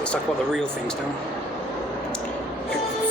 Let's talk about the real things now.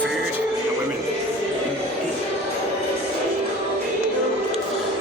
Food and women.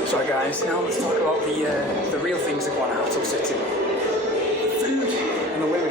Sorry guys, now let's talk about the real things of Guanajuato City. The food and the women.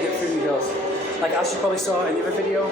Get food and girls. Like as you probably saw in the other video,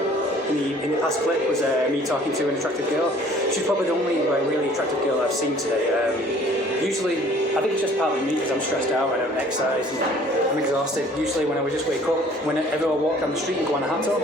in the past clip was me talking to an attractive girl. She's probably the only really attractive girl I've seen today. Usually, I think it's just partly me because I'm stressed out, I don't exercise, and I'm exhausted. Usually when I would just wake up, whenever I walk down the street in Guanajuato,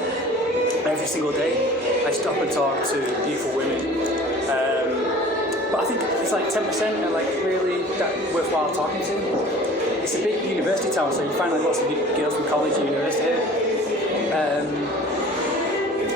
every single day, I stop and talk to beautiful women. But I think it's like 10% are like really worthwhile talking to. It's a big university town, so you find like lots of girls from college and university here.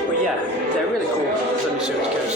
But yeah, they're really cool. Let me show this guy.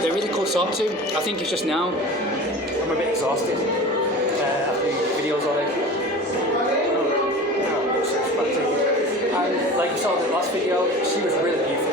They're really cool to talk to. I think it's just now I'm a bit exhausted after videos all day. And like you saw in the last video, she was really beautiful.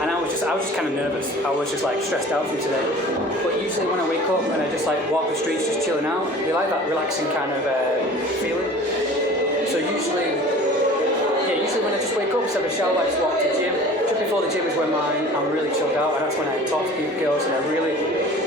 And I was just kind of nervous. I was just like stressed out from today. But usually when I wake up and I just like walk the streets just chilling out, they like that relaxing kind of feeling. So usually when I just wake up, just have a shower, I just walk to the gym. Just before the gym is when I'm really chilled out, and that's when I talk to people, girls, and I really,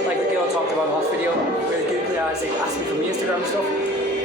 like the girl I talked about in the last video, really googly eyes, they asked me for my Instagram and stuff,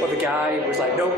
but the guy was like, no,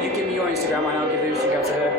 you give me your Instagram and I'll give the Instagram to her.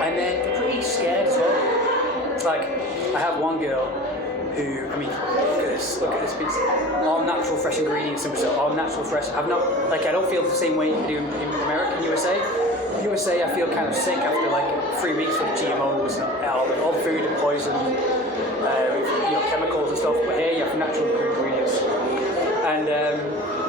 And they're pretty scared as well. It's like, I have one girl who, I mean, look at this pizza. All natural fresh ingredients in Brazil, all natural fresh. I don't feel the same way you do in America, in USA, I feel kind of sick after like 3 weeks with GMOs and all the food and poison, chemicals and stuff. But here you have natural ingredients. And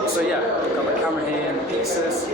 so yeah, I've got my camera here and pizzas.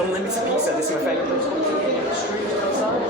Unlimited pizza. This is my favourite place in the street outside.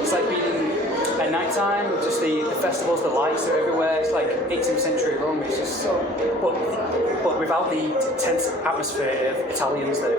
It's like being at night time, just the festivals, the lights are everywhere. It's like 18th century Rome. It's just so, but without the tense atmosphere of Italians that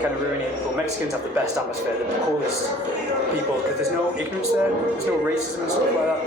kind of ruin it. But Mexicans have the best atmosphere, the coolest people, because there's no ignorance there, there's no racism and stuff like that.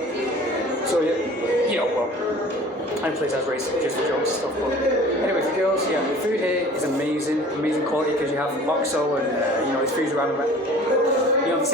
So any place has racism just for jokes and stuff. But anyway, for girls, yeah, the food here is amazing quality because you have OXO and these foods around you have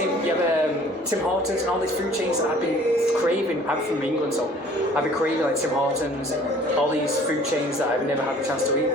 Tim Hortons and all these food chains that I've been craving. I'm from England, so I've been craving like Tim Hortons and all these food chains that I've never had the chance to eat.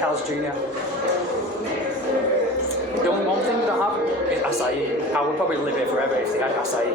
Carl's Jr. The only one thing they don't have is acai. I would probably live here forever if they had acai.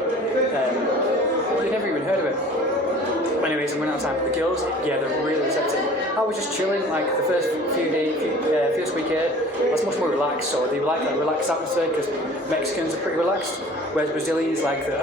You've never even heard of it. But anyways, I'm running out of time. The girls, yeah, they're really receptive. I was just chilling, like the first first week here, I was much more relaxed, so they like that relaxed atmosphere because Mexicans are pretty relaxed, whereas Brazilians like the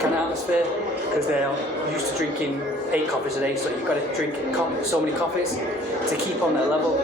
kind of atmosphere because they're used to drinking 8 coffees a day, so you've got to drink so many coffees to keep on their level.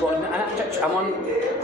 But I'm on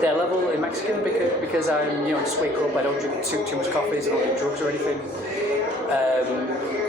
their level in Mexican because I'm, just wake up, I don't drink too much coffees, I don't do drugs or anything.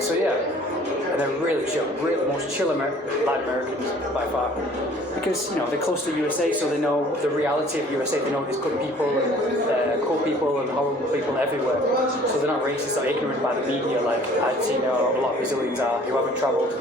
So yeah. And they're really chill, really the most chill Latin Americans by far. Because, they're close to USA, so they know the reality of USA. They know there's good people and cool people and horrible people everywhere. So they're not racist or ignorant by the media like I've seen a lot of Brazilians are who haven't travelled.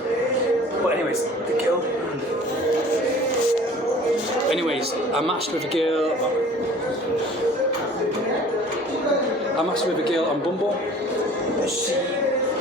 But anyways, the girl. Anyways, I matched with a girl on Bumble. She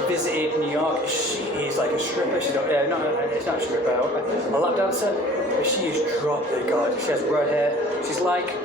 visited New York. She is like a stripper. It's not a stripper, a lap dancer. But she is drop dead gorgeous. She has red hair. She's like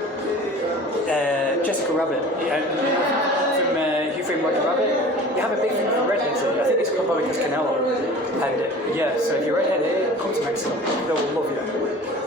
Jessica Rabbit. From Hugh Freeman Roger Rabbit. You have a big thing for redheads. I think it's probably because Canelo. And yeah, so if you're redhead here, come to Mexico. They will love you.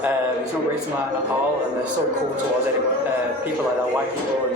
There's no racism at all, and they're so cool towards anyone. People like that, white people.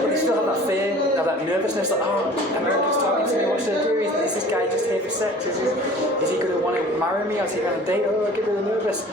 But they still have that fear, that nervousness, like, America's talking to me, what should I do? Is this guy just here for sex? Is he going to want to marry me? Is he going to date? I get really nervous.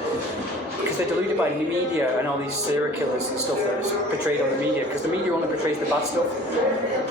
Because they're deluded by the media and all these serial killers and stuff that's portrayed on the media, because the media only portrays the bad stuff.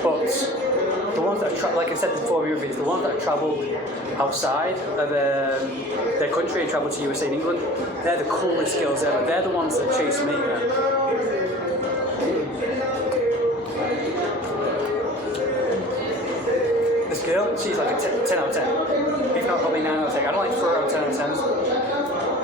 But the ones that have, like I said before in movies, the ones that have travelled outside of their country and travelled to USA and England, they're the coolest girls ever. They're the ones that chase me, man. This girl, she's like a 10 out of 10. If not, probably 9 out of 10. I don't like 4 out of 10 out of 10s.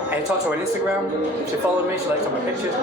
I talked to her on Instagram. She followed me. She liked all my pictures.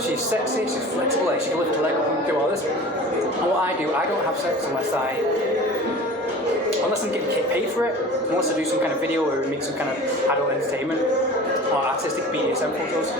she's sexy, she's flexible, and she can lift her leg up and do all this. And what I do, I don't have sex unless I'm getting paid for it, unless I do some kind of video or make some kind of adult entertainment or artistic BDSM photos.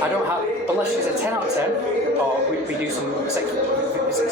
I don't have, unless she's a 10 out of 10, or we do some sexy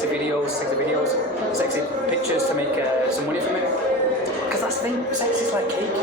videos, sexy pictures to make some money from it. Because that's the thing, sex is like cake.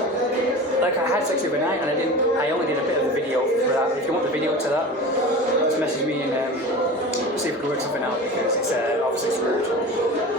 Like I had sex the other night and I only did a bit of the video for that. If you want the video to that, just message me and see if we can work something out, because it's obviously it's rude.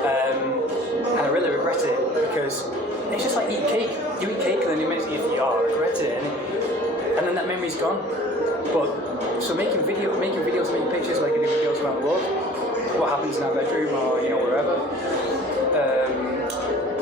And I really regret it, because it's just like eating cake. You eat cake and then you make it, I regret it, and then that memory's gone. But so making videos, making pictures, making videos around the world, what happens in our bedroom or wherever,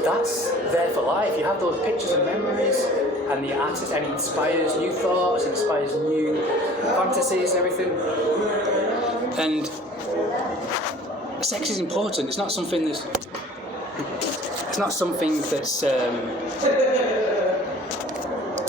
that's there for life. You have those pictures and memories, and the artist, and it inspires new thoughts, it inspires new fantasies and everything. And sex is important. It's not something that's.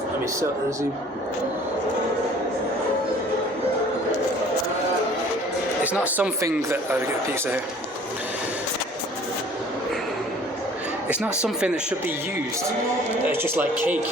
Let me set the zoom. It's not something that. I'll get a piece of here. It's not something that should be used. It's just like cake,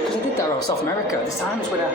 Because I did that around South America. There's times when I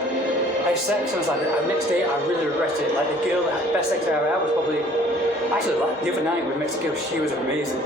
had sex and I was like, the next day I really regret it. Like the girl that had the best sex I ever had was probably, actually like the other night with Mexico, she was amazing.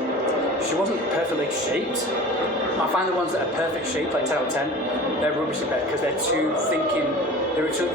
She wasn't perfectly shaped. I find the ones that are perfect shape, like 10 out of 10, they're rubbish in bed because they're too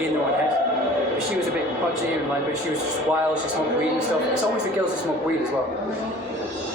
in their own head. But she was a bit podgy and but she was just wild, she smoked weed and stuff. It's always the girls that smoke weed as well.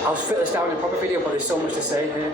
I'll fit this down in a proper video, but there's so much to say here.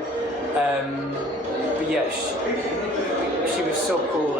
But yeah, she was so cool.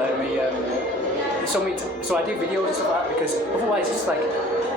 So I do videos and stuff like that, because otherwise it's just like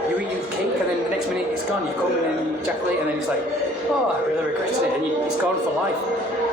you eat your cake and then the next minute it's gone. You come and then you ejaculate and then it's like, oh, I really regretted it, and it's gone for life.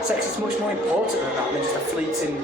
Sex is much more important than that, than just a fleeting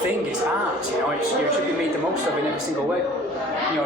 thing. It's art, it should be made the most of in every single way.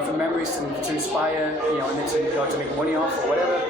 For memories to inspire, and then to make money off or whatever.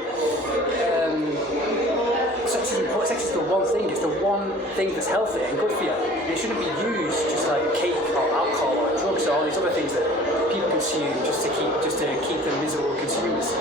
Sex is the one thing. It's the one thing that's healthy and good for you. And it shouldn't be used just like cake or alcohol or drugs or all these other things that people consume just to keep them miserable consumers.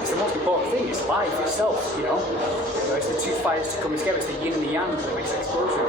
It's the most important thing. It's life itself. It's the two fires to come together. It's the yin and the yang that makes an explosion.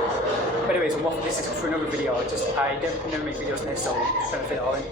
But anyways, this is for another video. I never make videos in this, so I'm just trying to fit it all in.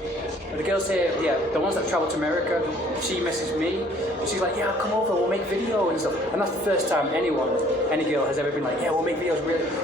But the girls here, the ones that travel to America, she messaged me, and she's like, yeah, come over, we'll make video and stuff. And that's the first time any girl has ever been like, yeah, we'll make videos.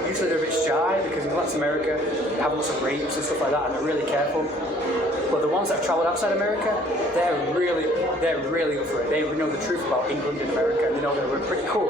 Usually they're a bit shy, because in Latin America, they have lots of rapes and stuff like that, and they're really careful. But the ones that have travelled outside America, they're really up for it. They know the truth about England and America, and they know that we're pretty cool.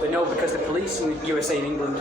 They know because the police in the USA and England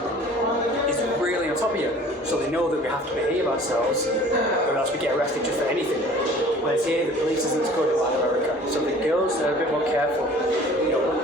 is really on top of you, so they know that we have to behave ourselves, or else we get arrested just for anything. Whereas here, the police isn't as good in Latin America, so the girls are a bit more careful.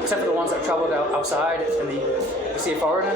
Except for the ones that have travelled outside and they see a foreigner,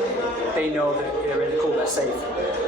they know that they're really cool, they're safe.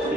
And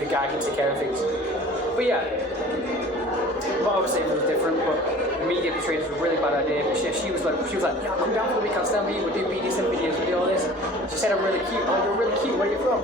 the guy can take care of things. But yeah, obviously it was different. But the media portrayed it as a really bad idea. But she was like, yeah, come down for the weekend, stand with you. We'll do BDSM videos, we'll do all this. She said, I'm really cute. Oh, you're really cute. Where are you from?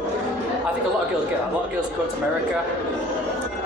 I think a lot of girls get that. A lot of girls go to America.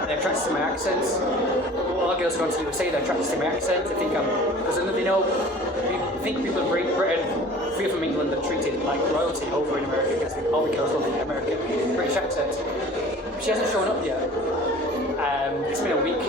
They're attracted to my accent. A lot of girls go to the USA. They're attracted to my accent. They think because they know. I think people in Britain, if you're from England, are treated like royalty over in America, because all the girls love the American British accent. She hasn't shown up yet. It's been a week,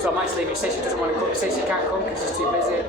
so I might leave it. She says she doesn't want to come. She says she can't come because she's too busy.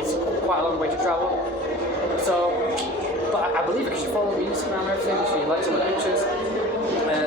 It's quite a long way to travel. So, but I believe her because she follows me on Instagram and everything. She likes all the pictures.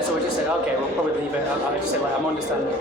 So we just said, okay, we'll probably leave it. I just said, I'm understanding.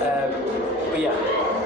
But yeah,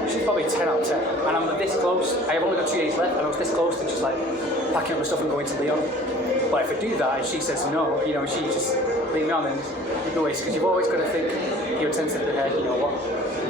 she's probably 10 out of 10. And I'm this close. I have only got 2 days left, and I was this close to just packing up my stuff and going to Leon. But if I do that and she says no, she just leave me on and no waste, because you've always got to think your sensitive head, what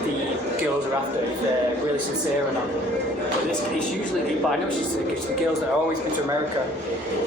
the girls are after, if they're really sincere or not. But it's usually, but I know she's the girls that have always been to America,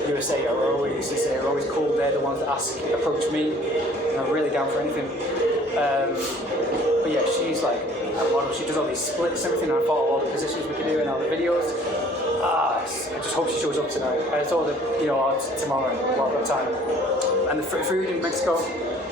USA, are always sincere, are always cool. They're the ones that approach me, and I'm really down for anything. But yeah, she's like a model. She does all these splits and everything, and I follow all the positions we can do and all the videos. I just hope she shows up tonight. I told her, you know, tomorrow while I've got time. And the food in Mexico,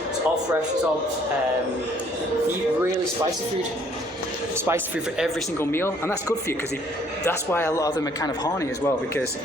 it's all fresh. It's all eat really spicy food. Spicy food for every single meal, and that's good for you because that's why a lot of them are kind of horny as well. Because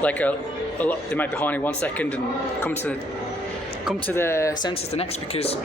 like a lot, they might be horny 1 second and come to their senses the next, because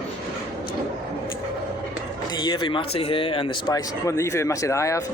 the yerba mate here and the spice, well, the yerba mate that I have,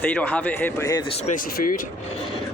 they don't have it here, but here the spicy food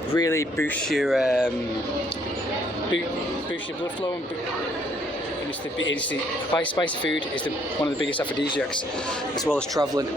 really boosts your blood flow, and spicy food is one of the biggest aphrodisiacs, as well as travelling.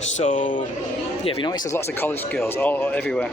So yeah, if you notice, there's lots of college girls all everywhere.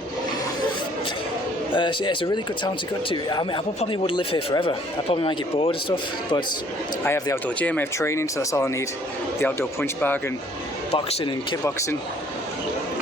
So yeah, it's a really good town to go to. I mean, I probably would live here forever. I probably might get bored and stuff, but I have the outdoor gym, I have training, so that's all I need. The outdoor punch bag and boxing and kickboxing.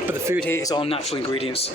But the food here is all natural ingredients.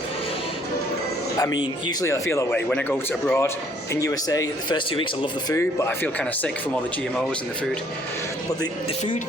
I mean, usually I feel that way when I go to abroad. In USA, the first 2 weeks I love the food, but I feel kind of sick from all the GMOs in the food. But the food,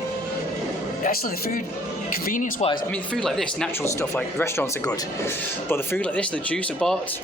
convenience-wise, I mean, the food like this, natural stuff, like the restaurants are good. But the food like this, the juice I bought,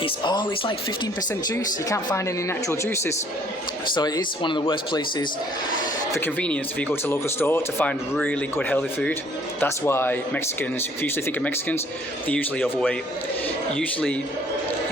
it's like 15% juice. You can't find any natural juices. So it is one of the worst places for convenience if you go to a local store to find really good healthy food. That's why Mexicans, if you usually think of Mexicans, they're usually overweight. Usually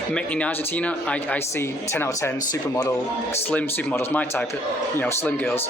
in Argentina, I see 10 out of 10 supermodel, slim supermodels, my type, you know, slim girls,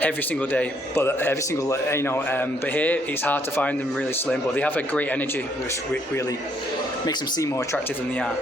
every single day. But but here it's hard to find them really slim, but they have a great energy, which really makes them seem more attractive than they are.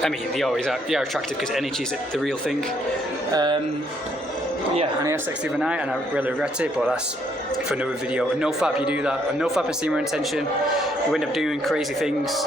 I mean, they are attractive because energy is the real thing. Yeah, and I had sex the other night and I really regret it, but that's for another video. No fap, you do that. No fap and semen retention, you end up doing crazy things,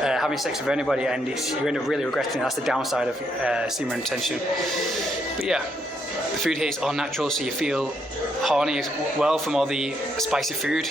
having sex with anybody, and you end up really regretting it. That's the downside of semen retention. But yeah, the food here is all natural, so you feel horny as well from all the spicy food.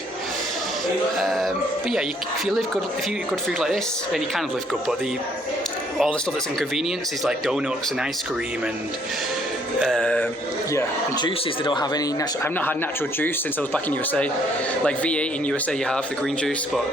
But yeah, if you eat good food like this, then you kind of live good. But all the stuff that's inconvenience is like donuts and ice cream and and juices. They don't have any natural. I've not had natural juice since I was back in USA. Like V8 in USA, you have the green juice, but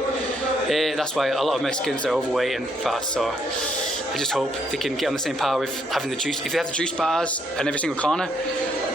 that's why a lot of Mexicans are overweight and fat. So I just hope they can get on the same par with having the juice. If they have the juice bars in every single corner,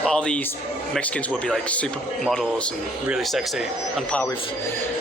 all these Mexicans would be like supermodels and really sexy, on par with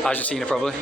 Argentina probably.